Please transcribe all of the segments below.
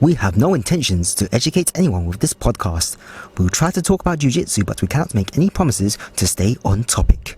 We have no intentions to educate anyone with this podcast. We will try to talk about Jiu Jitsu, but we cannot make any promises to stay on topic.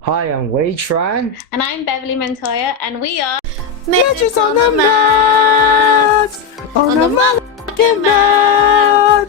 Hi, I'm Wing Chun. And I'm Beverly Montoya, and we are Midgets on the mat! On the motherfucking mat!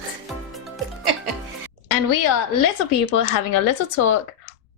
And we are little people having a little talk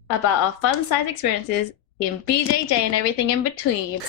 about our fun size experiences in BJJ and everything in between.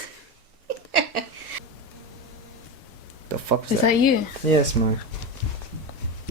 The fuck was Is that you? Yes, man.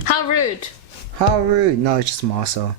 How rude. How rude? No, it's just Marcel.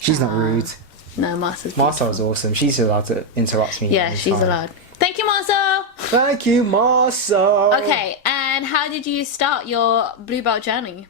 She's not rude. No, Marcel's Marcel's awesome. She's allowed to interrupt me. Yeah, she's allowed. Thank you, Marcel. Thank you, Marcel. Okay, and how did you start your blue belt journey?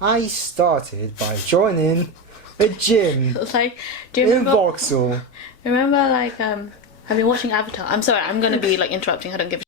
I started by joining a gym Like, do you in remember? Vauxhall. Remember, like, have been watching Avatar? I'm sorry, I'm gonna be like interrupting. I don't give a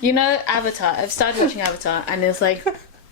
You know Avatar. I've started watching Avatar, and it's like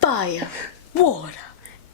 fire, water,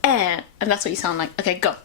air, and that's what you sound like. Okay, go.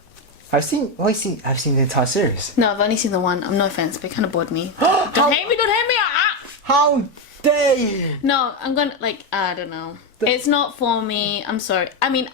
I've seen the entire series. No, I've only seen the one. I'm no offense, but it kind of bored me. Don't hate me! Don't hate me! Ah! How dare you! No, I'm gonna I don't know. It's not for me. I'm sorry. I mean,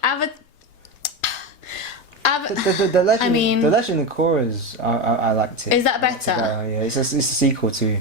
The legend. I mean, the Legend of Korra I liked it. Is that better? Yeah, it's a sequel to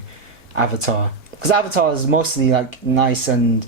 Avatar. Because Avatar is mostly like nice and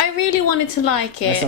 I really wanted to like it.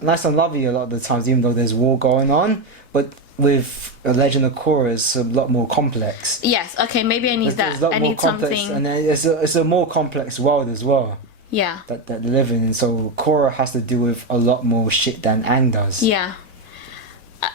nice and lovely a lot of the times, even though there's war going on. But with a Legend of Korra, it's a lot more complex. Yes. Okay. Maybe I need There's that. a lot I more need complex, something. and then it's a more complex world as well. Yeah. That they live in, and so Korra has to deal with a lot more shit than Aang does. Yeah.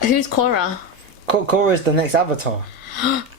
Who's Korra? Korra is the next Avatar.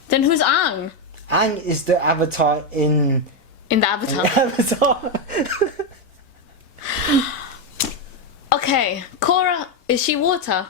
Then who's Aang? Aang is the Avatar in The Avatar. Avatar. Okay, Korra, is she water?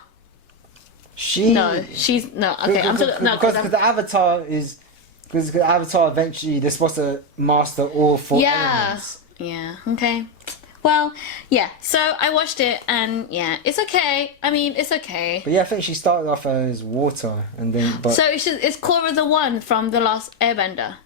No, she's no. Okay, I'm talking no because the Avatar is because the Avatar eventually they're supposed to master all four elements. Yeah. Okay. Well, yeah. So I watched it, and yeah, it's okay. I mean, it's okay. But yeah, I think she started off as water, and then So is Korra the one from the last Airbender?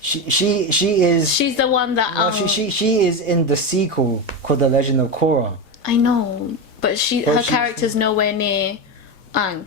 she is. She's the one that. No, she is in the sequel called The Legend of Korra. I know, but her character's nowhere near Aang.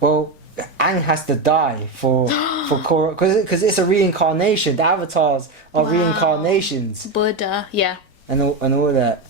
Well, Aang has to die for Korra because it's a reincarnation. The avatars are reincarnations. Buddha, yeah. And all that.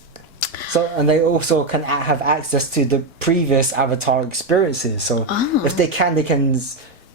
So and they also can have access to the previous avatar experiences. So if they can.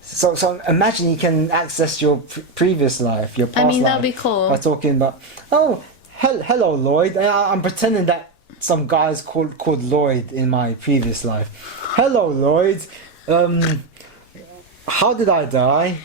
So imagine you can access your previous life, your past life. I mean, that'd be cool. By talking about, hello Lloyd. I'm pretending that some guy's called Lloyd in my previous life. Hello Lloyd. How did I die?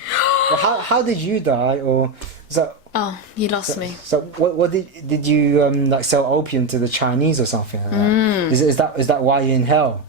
Or how did you die? Or so. Oh, you lost me. So what did you like sell opium to the Chinese or something like that? Is that why you're in hell?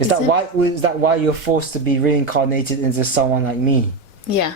Is that why you're forced to be reincarnated into someone like me? Yeah.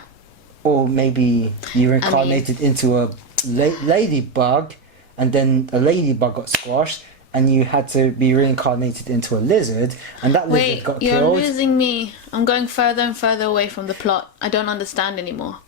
Or maybe you reincarnated into a ladybug, and then a ladybug got squashed, and you had to be reincarnated into a lizard, and that lizard got killed. You're losing me. I'm going further and further away from the plot. I don't understand anymore.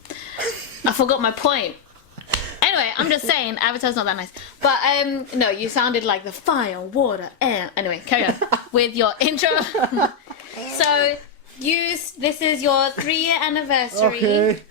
I forgot my point. Anyway, I'm just saying, Avatar's not that nice. But, no, you sounded like the fire, water, air. Anyway, carry on with your intro. So, this is your 3-year anniversary.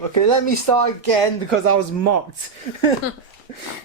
Okay, let me start again because I was mocked.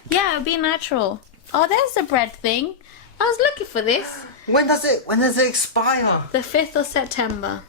Yeah, be natural. Oh, there's the bread thing. I was looking for this. When does it expire? The 5th of September.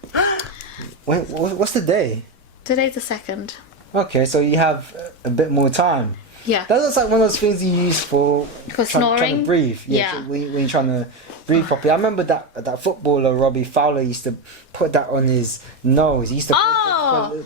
What's the day? Today's the 2nd. Okay, so you have a bit more time. Yeah. That looks like one of those things you use for snoring? trying to breathe. Yeah. When you're trying to breathe properly. I remember that footballer Robbie Fowler used to put that on his nose. He used to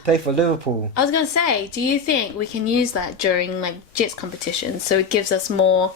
play for Liverpool. I was going to say, do you think we can use that during like jits competitions so it gives us more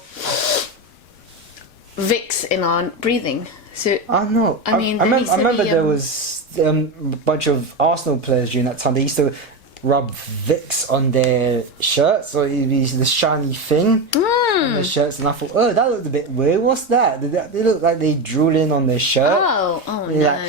Vicks in our breathing? So I know. I remember there was a bunch of Arsenal players during that time. They used to rub Vicks on their shirts, or it'd be this shiny thing on their shirts, and I thought, oh, that looked a bit weird. What's that? They look like they drool in on their shirt. Oh no.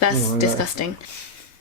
That's disgusting.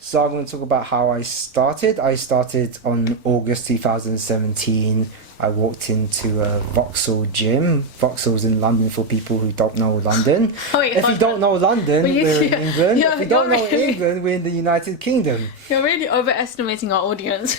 So I'm going to talk about how I started. I started on August 2017. I walked into a Vauxhall gym. Vauxhall's in London for people who don't know London. Oh, wait, if you don't know London, we're in England. If you don't know England, we're in the United Kingdom. You're really overestimating our audience.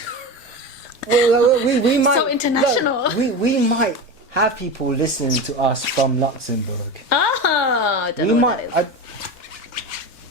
Well, we might... So international. Look, we might have people listening to us from Luxembourg. Ah, don't know what that is.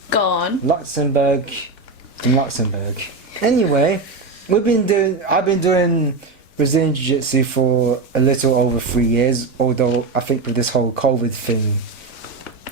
Go on. Luxembourg. Anyway, I've been doing Brazilian Jiu Jitsu for a little over 3 years, although I think with this whole COVID thing,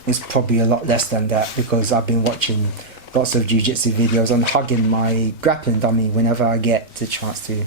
it's probably a lot less than that because I've been watching lots of Jiu Jitsu videos and hugging my grappling dummy whenever I get the chance to.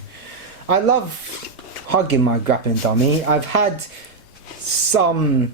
I love hugging my grappling dummy. I've had some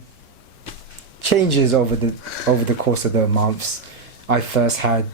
changes over the course of the months. I first had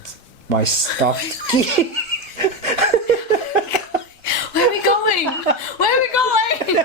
my stuffed key. Where are we going? Where are we going?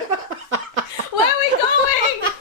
Where are we going?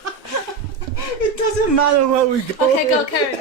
It doesn't matter where we go. Okay, go, Karen.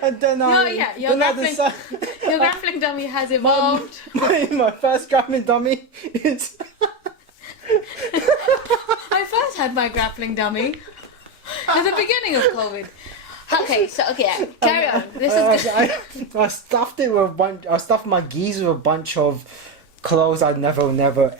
And then Your grappling dummy has evolved. My first grappling dummy is... I first had my grappling dummy at the beginning of COVID. Okay, so carry on. This is good. I stuffed it with I stuffed my geese with a bunch of clothes I'd never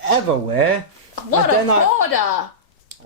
ever wear. What a hoarder!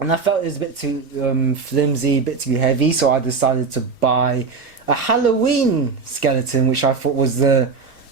And I felt it was a bit too flimsy, a bit too heavy, so I decided to buy a Halloween skeleton, which I thought was the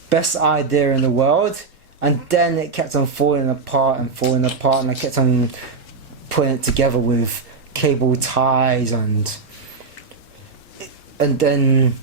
best idea in the world. And then it kept on falling apart, and I kept on putting it together with cable ties, and then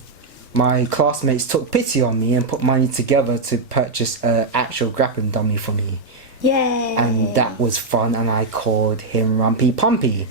my classmates took pity on me and put money together to purchase an actual grappling dummy for me. Yay! And that was fun, and I called him Rumpy Pumpy.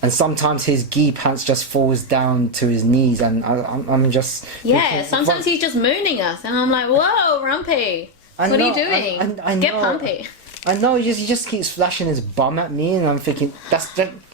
And sometimes his gi pants just falls down to his knees, and I'm just... Yeah, sometimes he's just mooning us, and I'm like, whoa, Rumpy, what are you doing? I Get know, pumpy. I know, he just keeps flashing his bum at me, and I'm thinking,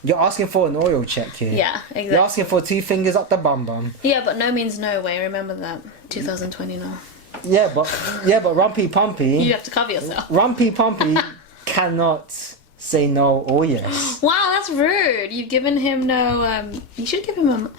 you're asking for an oil check here. Yeah, exactly. You're asking for 2 fingers up the bum. Yeah, but no means no way, remember that. 2020 now. Yeah, but Rumpy Pumpy... You have to cover yourself. Rumpy Pumpy cannot say no or yes. Wow, that's rude. You've given him no... you should give him a...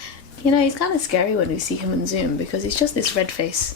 You know, he's kind of scary when we see him on Zoom because he's just this red face.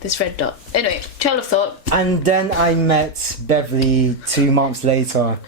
This red dot. Anyway, trail of thought. And then I met Beverly 2 months later.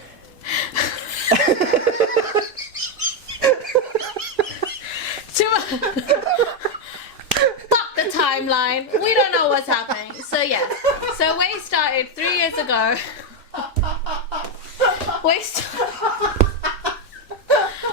Fuck the timeline. We don't know what's happening. So yeah. So we started 3 years ago.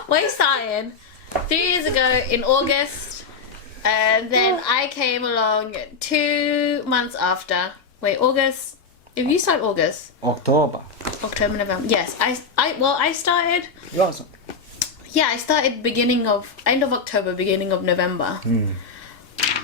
We started 3 years ago in August. And then I came along 2 months after. Wait, August? If you start August? October, November. Yes, I started. Yes. Yeah, I started end of October, beginning of November.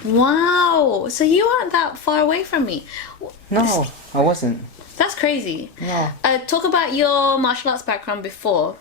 Wow, so you aren't that far away from me. No, I wasn't. That's crazy. No. Talk about your martial arts background before.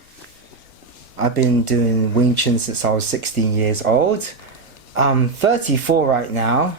I've been doing Wing Chun since I was 16 years old. I'm 34 right now.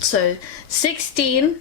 So 16.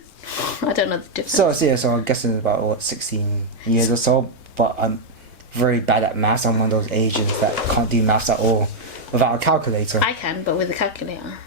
I don't know the difference. So I'm guessing it's about 16 years or so. But I'm very bad at maths. I'm one of those Asians that can't do maths at all without a calculator. I can, but with a calculator.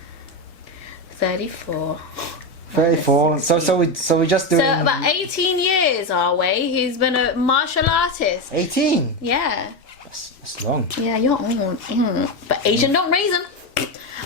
34. 34. So we just doing. So about 18 years are we? He's been a martial artist. 18. Yeah. That's long. Yeah, you're old. But Asian don't reason.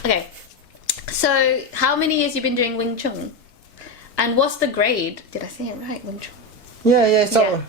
Okay. So how many years you been doing Wing Chun? And what's the grade? Did I say it right? Wing Chun. Yeah. So Yeah.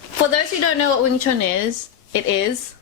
For those who don't know what Wing Chun is, it is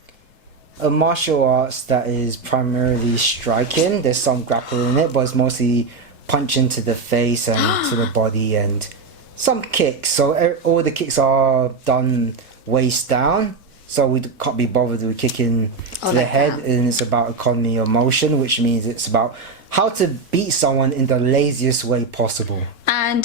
a martial arts that is primarily striking. There's some grappling in it, but it's mostly punching to the face and to the body and some kicks. So all the kicks are done waist down. So we can't be bothered with kicking to the head. That. And it's about economy of motion, which means it's about how to beat someone in the laziest way possible. And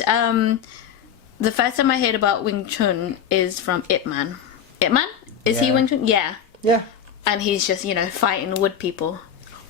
the first time I heard about Wing Chun is from Ip Man. Ip Man? Is he Wing Chun? Yeah. Yeah. And he's just, fighting wood people.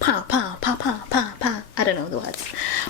pow, pow, pow, pow, pow, pow. I don't know the words.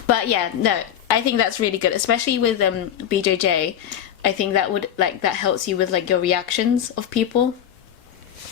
But yeah, no, I think that's really good, especially with BJJ. I think that would, like, that helps you with, like, your reactions of people.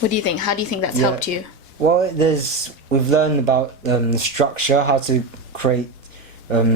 What do you think? How do you think that's helped you? Well, we've learned about structure, how to create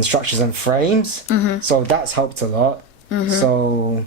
structures and frames. So that's helped a lot. So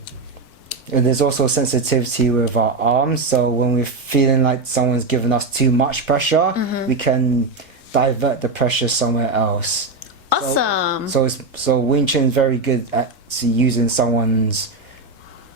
there's also sensitivity with our arms. So when we're feeling like someone's giving us too much pressure, we can divert the pressure somewhere else. Awesome. So Wing Chun is very good at using someone's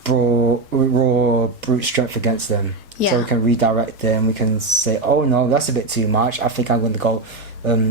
raw brute strength against them. Yeah. So we can redirect them. We can say, "Oh no, that's a bit too much. I think I'm going to go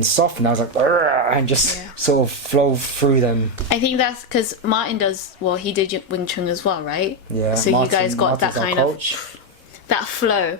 soft." And I was like, "Argh," and just sort of flow through them. I think that's because Martin does. Well, he did Wing Chun as well, right? Yeah. So you guys got that kind of that flow.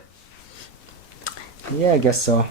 Yeah, I guess so.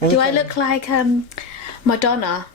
Do I look like Madonna?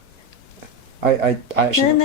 I actually.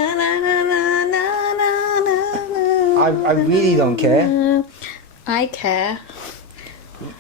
I really don't care. I care.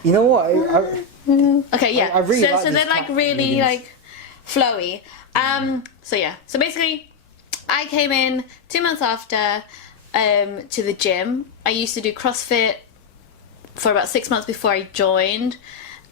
You know what? Okay, yeah. I really like so they're like really mediums. like flowy. So yeah. So basically, I came in 2 months after to the gym. I used to do CrossFit for about 6 months before I joined.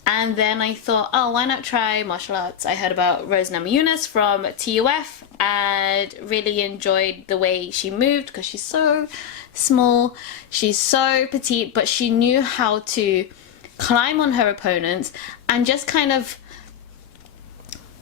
And then I thought, oh, why not try martial arts? I heard about Rose Namajunas from TUF and really enjoyed the way she moved because she's so small, she's so petite, but she knew how to climb on her opponents and just kind of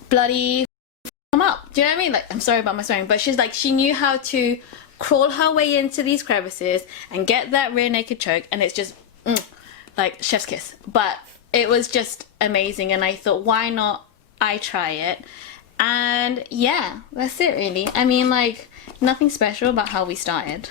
bloody come up. Do you know what I mean? Like, I'm sorry about my swearing, but she's like, she knew how to crawl her way into these crevices and get that rear naked choke, and it's just like chef's kiss. But it was just amazing, and I thought, why not I try it? And yeah, that's it really. I mean, like, nothing special about how we started.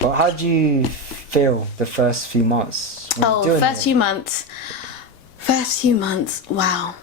Well, how do you feel the first few months? First few months. Wow.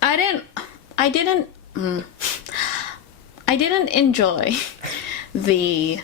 I didn't enjoy the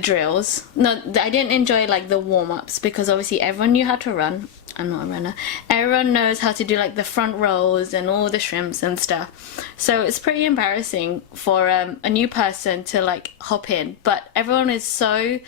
drills. No, I didn't enjoy like the warm-ups because obviously everyone knew how to run. I'm not a runner. Everyone knows how to do like the front rows and all the shrimps and stuff. So it's pretty embarrassing for a new person to like hop in. But everyone is so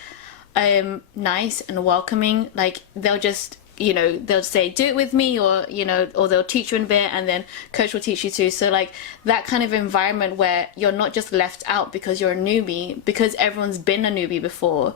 nice and welcoming. Like they'll just, you know, they'll say, do it with me, or, you know, or they'll teach you in a bit and then coach will teach you too. So like that kind of environment where you're not just left out because you're a newbie, because everyone's been a newbie before.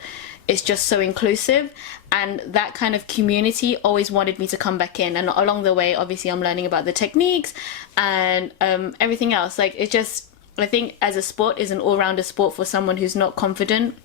It's just so inclusive, and that kind of community always wanted me to come back in. And along the way, obviously, I'm learning about the techniques and everything else. Like, it just, I think as a sport, is an all-rounder sport for someone who's not confident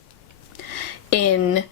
in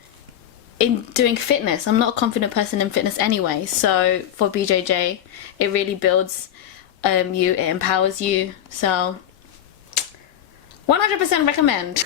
doing fitness. I'm not a confident person in fitness anyway. So for BJJ, it really builds you, it empowers you. So 100% recommend.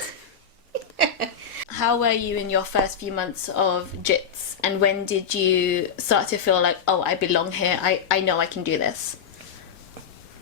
How were you in your first few months of jits, and when did you start to feel like, oh, I belong here, I know I can do this?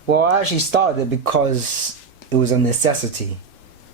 Well, I actually started it because it was a necessity.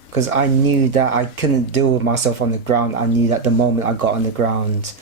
Because I knew that I couldn't deal with myself on the ground. I knew that the moment I got on the ground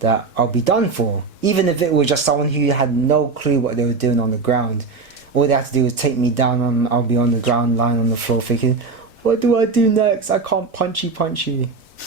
that I'll be done for. Even if it was just someone who had no clue what they were doing on the ground. All they had to do was take me down and I'll be on the ground lying on the floor thinking, what do I do next? I can't punchy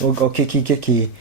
or kicky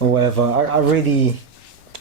or whatever. I really,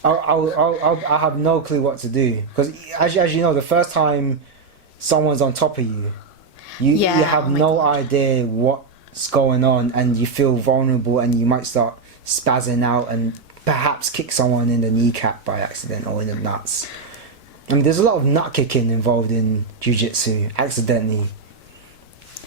I have no clue what to do. Because as you know, the first time someone's on top of you, you have no idea what's going on, and you feel vulnerable, and you might start spazzing out and perhaps kick someone in the kneecap by accident or in the nuts. I mean, there's a lot of nut kicking involved in jiu-jitsu, accidentally.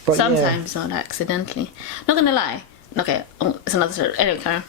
But sometimes not accidentally. Not gonna lie. Okay, it's another story. Anyway, Karen.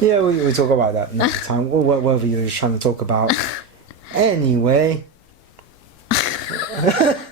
Yeah, we'll talk about that another time. Or whatever you're just trying to talk about. Anyway.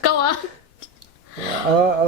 Go on. I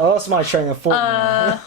lost my train of thought now.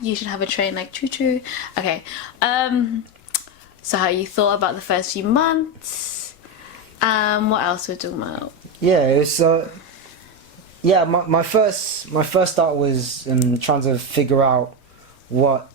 You should have a train like choo-choo. Okay. So how you thought about the first few months? What else we're talking about? Yeah, it's my first start was trying to figure out what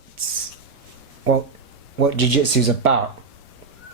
jiu-jitsu is about.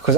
because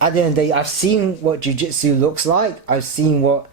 at the end of the day, I've seen what jiu-jitsu looks like. I've seen what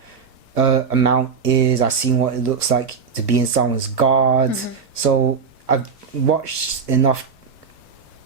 a mount is. I've seen what it looks like to be in someone's guards. So I've watched enough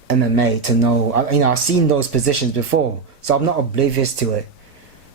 MMA to know. I've seen those positions before, so I'm not oblivious to it.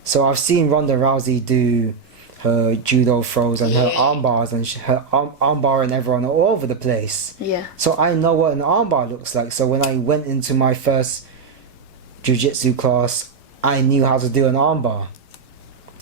So I've seen Ronda Rousey do her judo throws and her arm bars, and her arm bar and everyone all over the place. Yeah. So I know what an armbar looks like. So when I went into my first jiu-jitsu class, I knew how to do an armbar.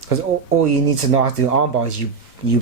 Because all you need to know how to do an armbar is you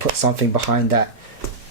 put something behind that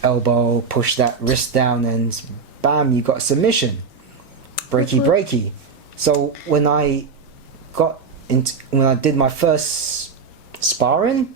elbow, push that wrist down, and bam, you got a submission. Breaky. So when I did my first sparring,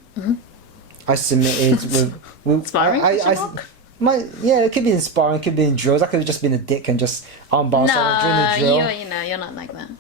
I submitted with Sparring? It could be in sparring, it could be in drills. I could have just been a dick and just armbar someone during the drill. You're not like that.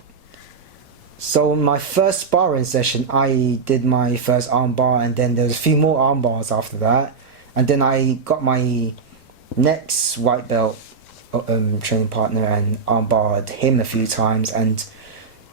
So in my first sparring session, I did my first armbar, and then there was a few more armbars after that, and then I got my next white belt training partner and armbarred him a few times, and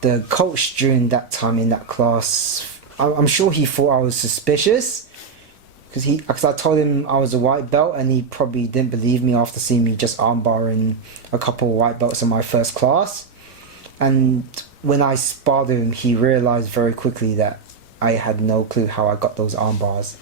the coach during that time in that class, I'm sure he thought I was suspicious, because I told him I was a white belt, and he probably didn't believe me after seeing me just armbarring a couple of white belts in my first class. And when I sparred him, he realized very quickly that I had no clue how I got those arm bars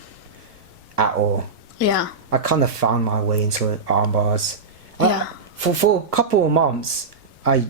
at all. Yeah. I kind of found my way into arm bars. Yeah. For a couple of months, I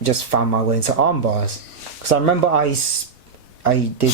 just found my way into arm bars. Because I remember I did...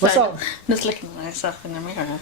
What's Sorry, up? Just looking at myself in the mirror.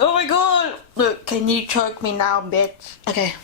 Oh my god! Look, can you choke me now, bitch? Okay.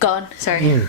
Go on, sorry.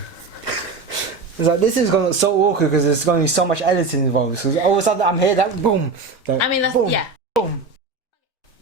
It's like, this is going to look so awkward because there's going to be so much editing involved. So all of a sudden I'm here, that boom. I mean, that's, boom, yeah. Boom.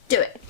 Do it.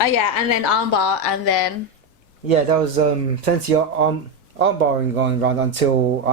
Oh yeah, and then armbar, and then... Yeah, there was plenty of armbarring going around until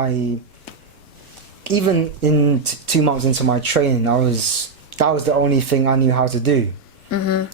even in 2 months into my training, that was the only thing I knew how to do.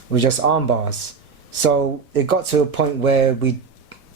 Was just arm bars. So it got to a point where we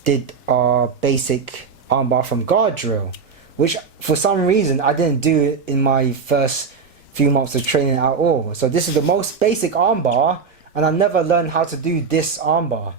did our basic armbar from guard drill, which for some reason I didn't do in my first few months of training at all. So this is the most basic armbar, and I never learned how to do this armbar.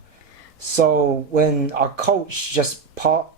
So when our coach just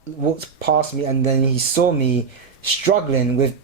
walked past me, and then he saw me struggling with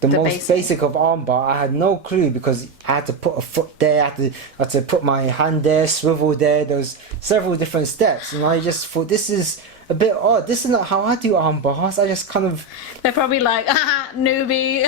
the most basic of armbar, I had no clue, because I had to put a foot there, I had to put my hand there, swivel there. There was several different steps, and I just thought, this is a bit odd. This is not how I do arm bars. I just kind of... They're probably like, ah, newbie.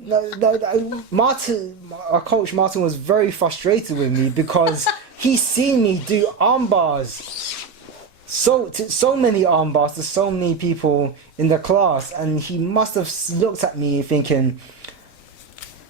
No, Martin, our coach Martin, was very frustrated with me because he's seen me do arm bars. So many arm bars to so many people in the class, and he must have looked at me thinking,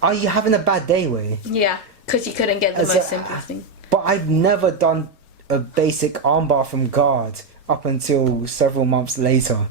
are you having a bad day, Wei? Yeah, because you couldn't get the most simplest thing. But I've never done a basic armbar from guard up until several months later.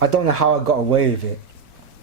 I don't know how I got away with it.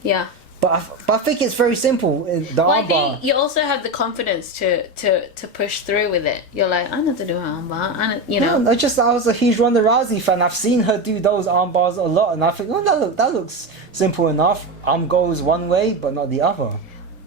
Yeah. But I think it's very simple. The I armbar. think you also have the confidence to push through with it. You're like, I know to do an armbar, No, I was a huge Ronda Rousey fan. I've seen her do those arm bars a lot, and I think, oh, that looks simple enough. Arm goes one way, but not the other.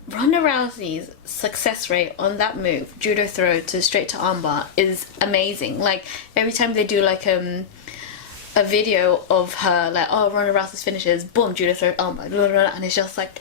Ronda Rousey's success rate on that move, judo throw to straight to armbar, is amazing. Like every time they do like a video of her, like, oh, Ronda Rousey's finishes, boom, judo throw, armbar, blah, blah, blah, and it's just like,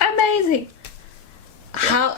amazing. How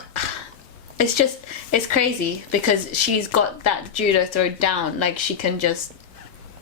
it's crazy because she's got that judo throw down, like she can just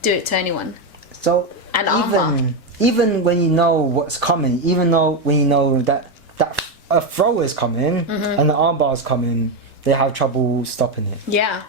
do it to anyone. So and even when you know what's coming, even though when you know that a throw is coming and the armbar is coming, they have trouble stopping it. Yeah.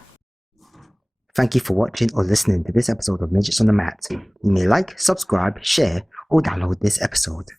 Thank you for watching or listening to this episode of Midgets on the Mat. You may like, subscribe, share, or download this episode.